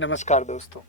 नमस्कार दोस्तों,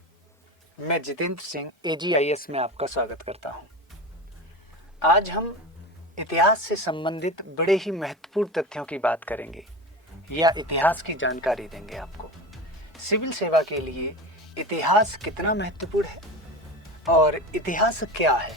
मैं जितेंद्र सिंह AGIS में आपका स्वागत करता हूं। आज हम इतिहास से संबंधित बड़े ही महत्वपूर्ण तथ्यों की बात करेंगे या इतिहास की जानकारी देंगे आपको। सिविल सेवा के लिए इतिहास कितना महत्वपूर्ण है और इतिहास क्या है।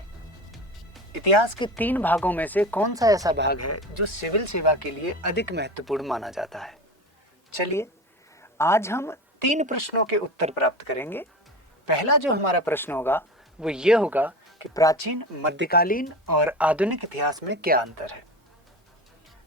इतिहास के 3 भागों में से कौन सा ऐसा भाग है जो सिविल सेवा के लिए अधिक महत्वपूर्ण माना जाता है। चलिए आज हम 3 प्रश्नों के उत्तर प्राप्त करेंगे। पहला जो हमारा प्रश्न होगा वो ये होगा कि प्राचीन, मध्यकालीन और आधुनिक इतिहास में क्या अंतर है।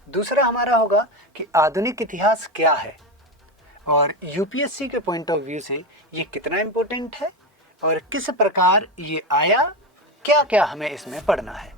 दूसरा हमारा होगा कि आधुनिक इतिहास क्या है और यूपीएससी के पॉइंट ऑफ व्यू से ये कितना इम्पोर्टेंट है और किस प्रकार ये आया, क्या क्या हमें इसमें पढ़ना है।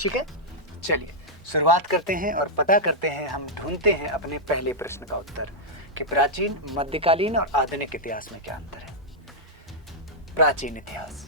ठीक है, चलिए शुरुआत करते हैं और पता करते हैं, हम ढूंढते हैं अपने पहले प्रश्न का उत्तर कि प्राचीन, मध्यकालीन और आधुनिक इतिहास में क्या अंतर है। प्राचीन इतिहास।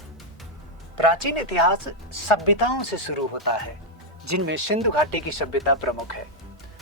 प्राचीन इतिहास सभ्यताओं से शुरू होता है जिनमें सिंधु घाटी की सभ्यता प्रमुख है।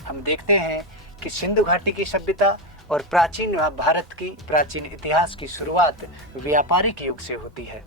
हम देखते हैं कि सिंधु घाटी की सभ्यता और प्राचीन भारत की प्राचीन इतिहास की शुरुआत व्यापारिक युग से होती है।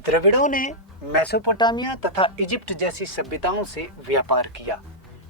द्रविड़ों ने मेसोपोटामिया तथा इजिप्ट जैसी सभ्यताओं से व्यापार किया।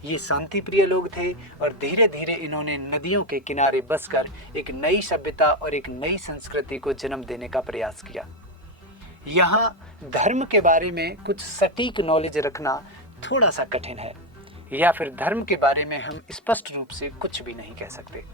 ये शांति प्रिय लोग थे और धीरे धीरे इन्होंने नदियों के किनारे बसकर एक नई सभ्यता और एक नई संस्कृति को जन्म देने का प्रयास किया। यहाँ धर्म के बारे में कुछ सटीक नॉलेज रखना थोड़ा सा कठिन है, या फिर धर्म के बारे में हम स्पष्ट रूप से कुछ भी नहीं कह सकते।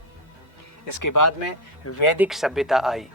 इसके बाद में वैदिक सभ्यता आई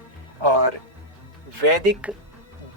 और वैदिक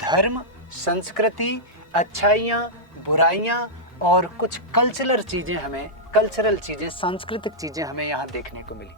धर्म, संस्कृति, अच्छाइयाँ, बुराइयाँ और कुछ कल्चरल चीजें, सांस्कृतिक चीजें हमें यहाँ देखने को मिली।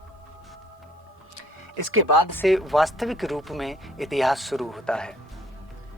इसके बाद से वास्तविक रूप में इतिहास शुरू होता है,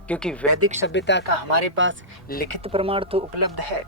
क्योंकि वैदिक सभ्यता का हमारे पास लिखित प्रमाण तो उपलब्ध है,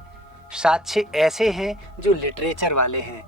साक्ष्य ऐसे हैं जो लिटरेचर वाले हैं,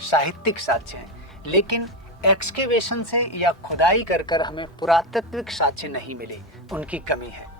साहित्यिक साक्ष्य हैं, लेकिन एक्सकेवेशन से या खुदाई कर हमें पुरातात्विक साक्ष्य नहीं मिले, उनकी कमी है।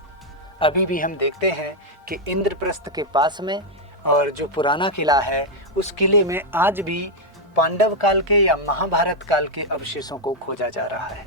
अभी भी हम देखते हैं कि इंद्रप्रस्थ के पास में और जो पुराना किला है उस किले में आज भी पांडव काल के या महाभारत काल के अवशेषों को खोजा जा रहा है।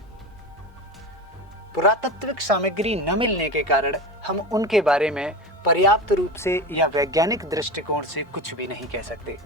पुरातात्विक सामग्री न मिलने के कारण हम उनके बारे में पर्याप्त रूप से या वैज्ञानिक दृष्टिकोण से कुछ भी नहीं कह सकते।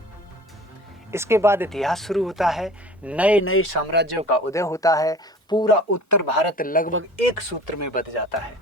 इसके बाद इतिहास शुरू होता है, नए नए साम्राज्यों का उदय होता है। पूरा उत्तर भारत लगभग एक सूत्र में बंध जाता है,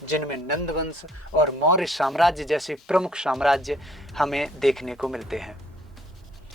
जिनमें नंद वंश और मौर्य साम्राज्य जैसे प्रमुख साम्राज्य हमें देखने को मिलते हैं।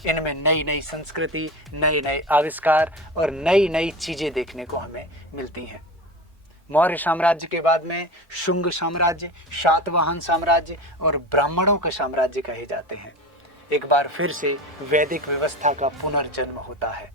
इनमें नई नई संस्कृति, नए नए आविष्कार और नई नई चीजें देखने को हमें मिलती हैं। मौर्य साम्राज्य के बाद में शुंग साम्राज्य, सातवाहन साम्राज्य और ब्राह्मणों के साम्राज्य कहे जाते हैं। एक बार फिर से वैदिक व्यवस्था का पुनर्जन्म होता है,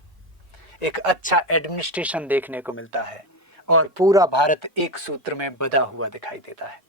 एक अच्छा एडमिनिस्ट्रेशन देखने को मिलता है और पूरा भारत एक सूत्र में बंधा हुआ दिखाई देता है।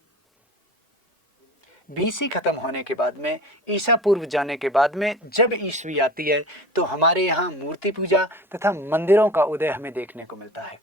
BC खत्म होने के बाद में, ईसा पूर्व जाने के बाद में जब ईस्वी आती है तो हमारे यहाँ मूर्ति पूजा तथा मंदिरों का उदय हमें देखने को मिलता है।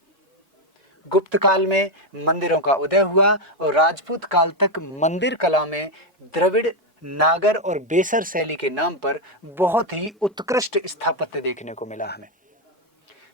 गुप्त काल में मंदिरों का उदय हुआ और राजपूत काल तक मंदिर कला में द्रविड़, नागर और बेसर शैली के नाम पर बहुत ही उत्कृष्ट स्थापत्य देखने को मिला हमें।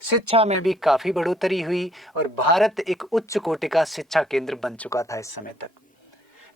शिक्षा में भी काफी बढ़ोतरी हुई और भारत एक उच्च कोटि का शिक्षा केंद्र बन चुका था इस समय तक।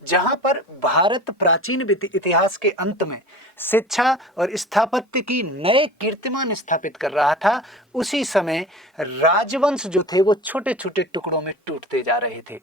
जहां पर भारत प्राचीन इतिहास के अंत में शिक्षा और स्थापत्य की नए कीर्तिमान स्थापित कर रहा था, उसी समय राजवंश जो थे वो छोटे छोटे टुकड़ों में टूटते जा रहे थे,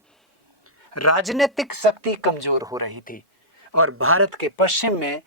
राजनीतिक शक्ति कमजोर हो रही थी और भारत के पश्चिम में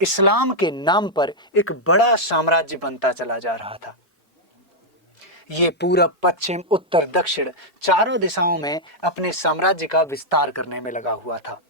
इस्लाम के नाम पर एक बड़ा साम्राज्य बनता चला जा रहा था। ये पूरब, पश्चिम, उत्तर, दक्षिण चारों दिशाओं में अपने साम्राज्य का विस्तार करने में लगा हुआ था।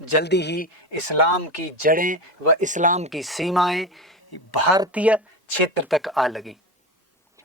जल्दी ही इस्लाम की जड़ें व इस्लाम की सीमाएं भारतीय क्षेत्र तक आ लगी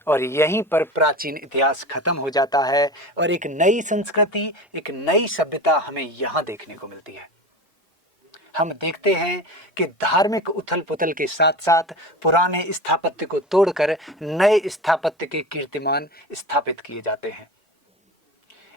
और यहीं पर प्राचीन इतिहास खत्म हो जाता है और एक नई संस्कृति, एक नई सभ्यता हमें यहाँ देखने को मिलती है। हम देखते हैं कि धार्मिक उथल पुथल के साथ साथ पुराने स्थापत्य को तोड़कर नए स्थापत्य के कीर्तिमान स्थापित किए जाते हैं।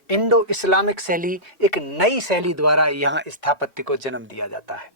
इंडो इस्लामिक शैली, एक नई शैली द्वारा यहाँ स्थापत्य को जन्म दिया जाता है।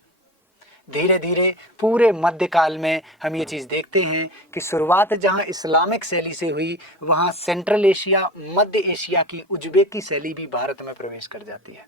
धीरे धीरे पूरे मध्यकाल में हम ये चीज़ देखते हैं कि शुरुआत जहाँ इस्लामिक शैली से हुई, वहाँ सेंट्रल एशिया, मध्य एशिया की उज़्बेकी शैली भी भारत में प्रवेश कर जाती है।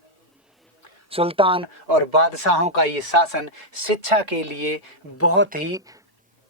सुल्तान और बादशाहों का ये शासन शिक्षा के लिए बहुत ही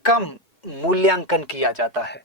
कम मूल्यांकन किया जाता है।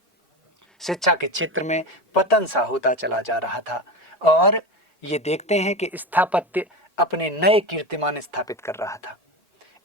शिक्षा के क्षेत्र में पतन सा होता चला जा रहा था और ये देखते हैं कि स्थापत्य अपने नए कीर्तिमान स्थापित कर रहा था।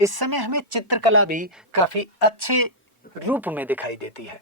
इस समय हमें चित्रकला भी काफी अच्छे रूप में दिखाई देती है।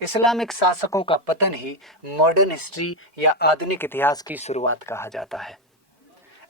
इस्लामिक शासकों का पतन ही मॉडर्न हिस्ट्री या आधुनिक इतिहास की शुरुआत कहा जाता है।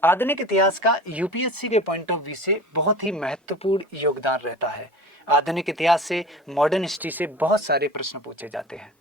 आधुनिक इतिहास का यूपीएससी के पॉइंट ऑफ व्यू से बहुत ही महत्वपूर्ण योगदान रहता है। आधुनिक इतिहास से, मॉडर्न हिस्ट्री से बहुत सारे प्रश्न पूछे जाते हैं।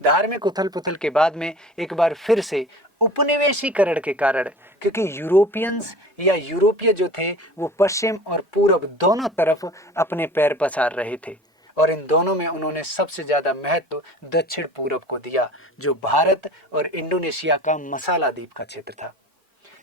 धार्मिक उथल पुथल के बाद में एक बार फिर से उपनिवेशीकरण के कारण, क्योंकि यूरोपियंस या यूरोपीय जो थे वो पश्चिम और पूर्व दोनों तरफ अपने पैर पसार रहे थे और इन दोनों में उन्होंने सबसे ज़्यादा महत्व दक्षिण पूर्व को दिया, जो भारत और इंडोनेशिया का मसाला द्वीप का क्षेत्र था।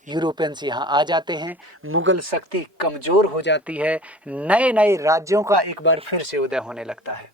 यूरोपियंस यहाँ आ जाते हैं, मुगल शक्ति कमज़ोर हो जाती है, नए नए राज्यों का एक बार फिर से उदय होने लगता है।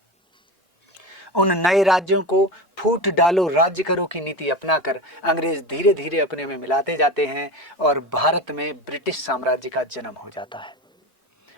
उन नए राज्यों को फूट डालो राज्य करो की नीति अपनाकर अंग्रेज धीरे धीरे अपने में मिलाते जाते हैं और भारत में ब्रिटिश साम्राज्य का जन्म हो जाता है।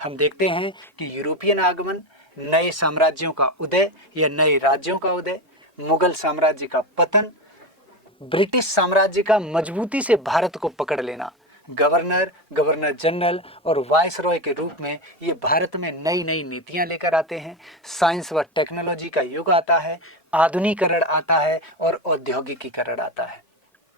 हम देखते हैं कि यूरोपियन आगमन, नए साम्राज्यों का उदय या नए राज्यों का उदय, मुगल साम्राज्य का पतन, ब्रिटिश साम्राज्य का मजबूती से भारत को पकड़ लेना, गवर्नर, गवर्नर जनरल और वायसरॉय के रूप में ये भारत में नई नई नीतियां लेकर आते हैं। साइंस व टेक्नोलॉजी का युग आता है, आधुनिकीकरण आता है और औद्योगिकीकरण आता है।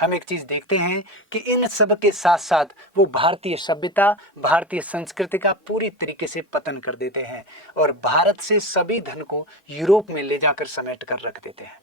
हम एक चीज देखते हैं कि इन सब के साथ साथ वो भारतीय सभ्यता, भारतीय संस्कृति का पूरी तरीके से पतन कर देते हैं और भारत से सभी धन को यूरोप में ले जाकर समेट कर रख देते हैं।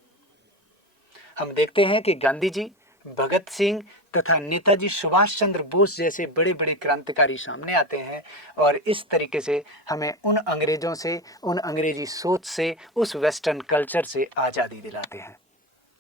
हम देखते हैं कि गांधी जी, भगत सिंह तथा नेताजी सुभाष चंद्र बोस जैसे बड़े बड़े क्रांतिकारी सामने आते हैं और इस तरीके से हमें उन अंग्रेजों से, उन अंग्रेजी सोच से, उस वेस्टर्न कल्चर से आज़ादी दिलाते हैं।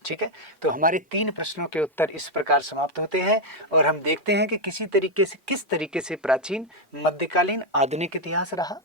ठीक है, तो हमारे 3 प्रश्नों के उत्तर इस प्रकार समाप्त होते हैं और हम देखते हैं कि किस तरीके से प्राचीन, मध्यकालीन, आधुनिक इतिहास रहा।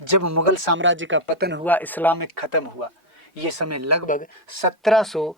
जब मुगल साम्राज्य का पतन हुआ, इस्लामिक खत्म हुआ, ये समय लगभग 1700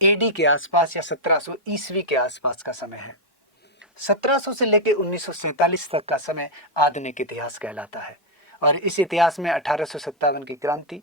एडी के आसपास या 1700 ईस्वी के आसपास का समय है। 1700 से लेकर 1947 तक का समय आधुनिक इतिहास कहलाता है और इस इतिहास में 1857 की क्रांति,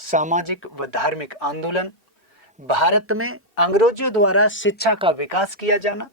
सामाजिक व धार्मिक आंदोलन, भारत में अंग्रेजों द्वारा शिक्षा का विकास किया जाना,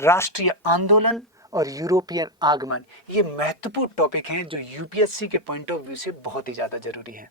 राष्ट्रीय आंदोलन और यूरोपियन आगमन, ये महत्वपूर्ण टॉपिक हैं जो यूपीएससी के पॉइंट ऑफ व्यू से बहुत ही ज़्यादा जरूरी हैं।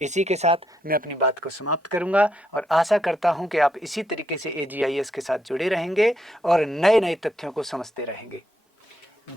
इसी के साथ मैं अपनी बात को समाप्त करूंगा और आशा करता हूं कि आप इसी तरीके से AGIS के साथ जुड़े रहेंगे और नए नए तथ्यों को समझते रहेंगे।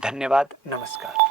धन्यवाद, नमस्कार।